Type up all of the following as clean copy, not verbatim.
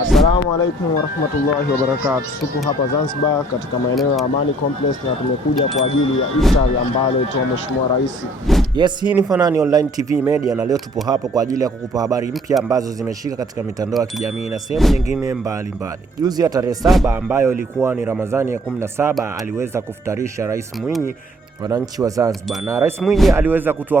Assalamu alaikum warahmatullahi wabarakatuh. Tuko hapa Zanzibar katika maeneo ya Amani Complex na tumekuja kwa ajili ya iftari ambalo itoa Mheshimiwa Rais. Yes, hii ni Fanani Online TV Media na leo tupo hapo kwa ajili ya kukupa habari mpya ambazo zimeshika katika mitandao ya kijamii na sehemu nyingine mbalimbali. Juzi ya tarehe 7 ambayo ilikuwa ni Ramadhani ya 17 aliweza kufutarisha Rais Mwinyi wananchi wa Zanzibar, na Rais Mwinyi aliweza kutoa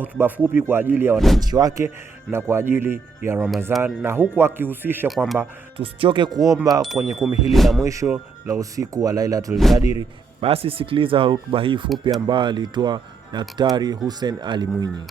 hotuba fupi kwa ajili ya wananchi wake na kwa ajili ya Ramadhani, na huku akihusisha kwamba tusichoke kuomba kwenye 10 hili la mwisho la usiku wa Lailatul Qadri. Basi sikiliza hotuba hii fupi ambayo alitoa Daktari Hussein Ali Mwinyi.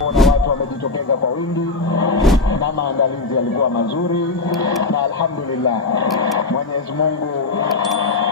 Na watu wamejitokeza kwa wingi na maandalizi yalikuwa mazuri, na alhamdulillah Mwenyezi Mungu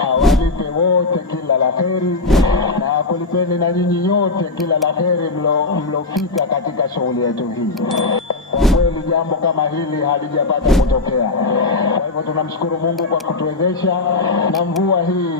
awalipe wote kila la kheri na kulipeni na nyinyi nyote kila la kheri mlofika katika shughuli yetu hii. Kwa kweli jambo kama hili halijapata kutokea. Kwa hivyo tunamshukuru Mungu kwa kutuwezesha, na mvua hii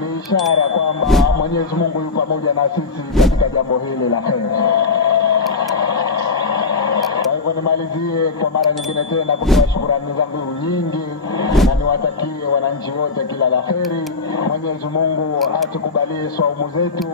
ni ishara kwamba Mwenyezi Mungu yuko pamoja na sisi katika jambo hili la kheri. Kwa hivyo nimalizie kwa mara nyingine tena kutoa shukrani zangu nyingi na niwatakie wananchi wote kila la kheri. Mwenyezi Mungu atukubalie saumu zetu,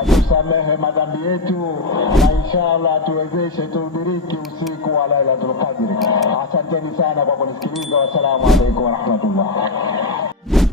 atusamehe madhambi yetu, na inshallah atuwezeshe tudiriki usiku wa Lailatul Qadri. Asanteni sana kwa kunisikiliza. Wassalamu alaikum warahmatullah.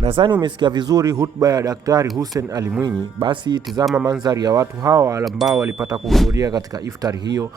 Nadhani umesikia vizuri hotuba ya Daktari Hussein Ali Mwinyi. Basi tizama mandhari ya watu hawa ambao walipata kuhudhuria katika iftari hiyo.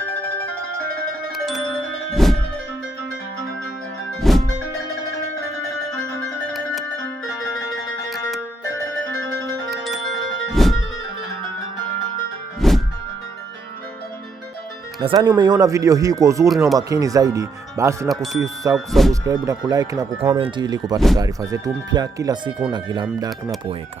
Nadhani umeiona video hii kwa uzuri na umakini zaidi. Basi na kusisahau kusubscribe na kulike na kucomment ili kupata taarifa zetu mpya kila siku na kila muda tunapoweka.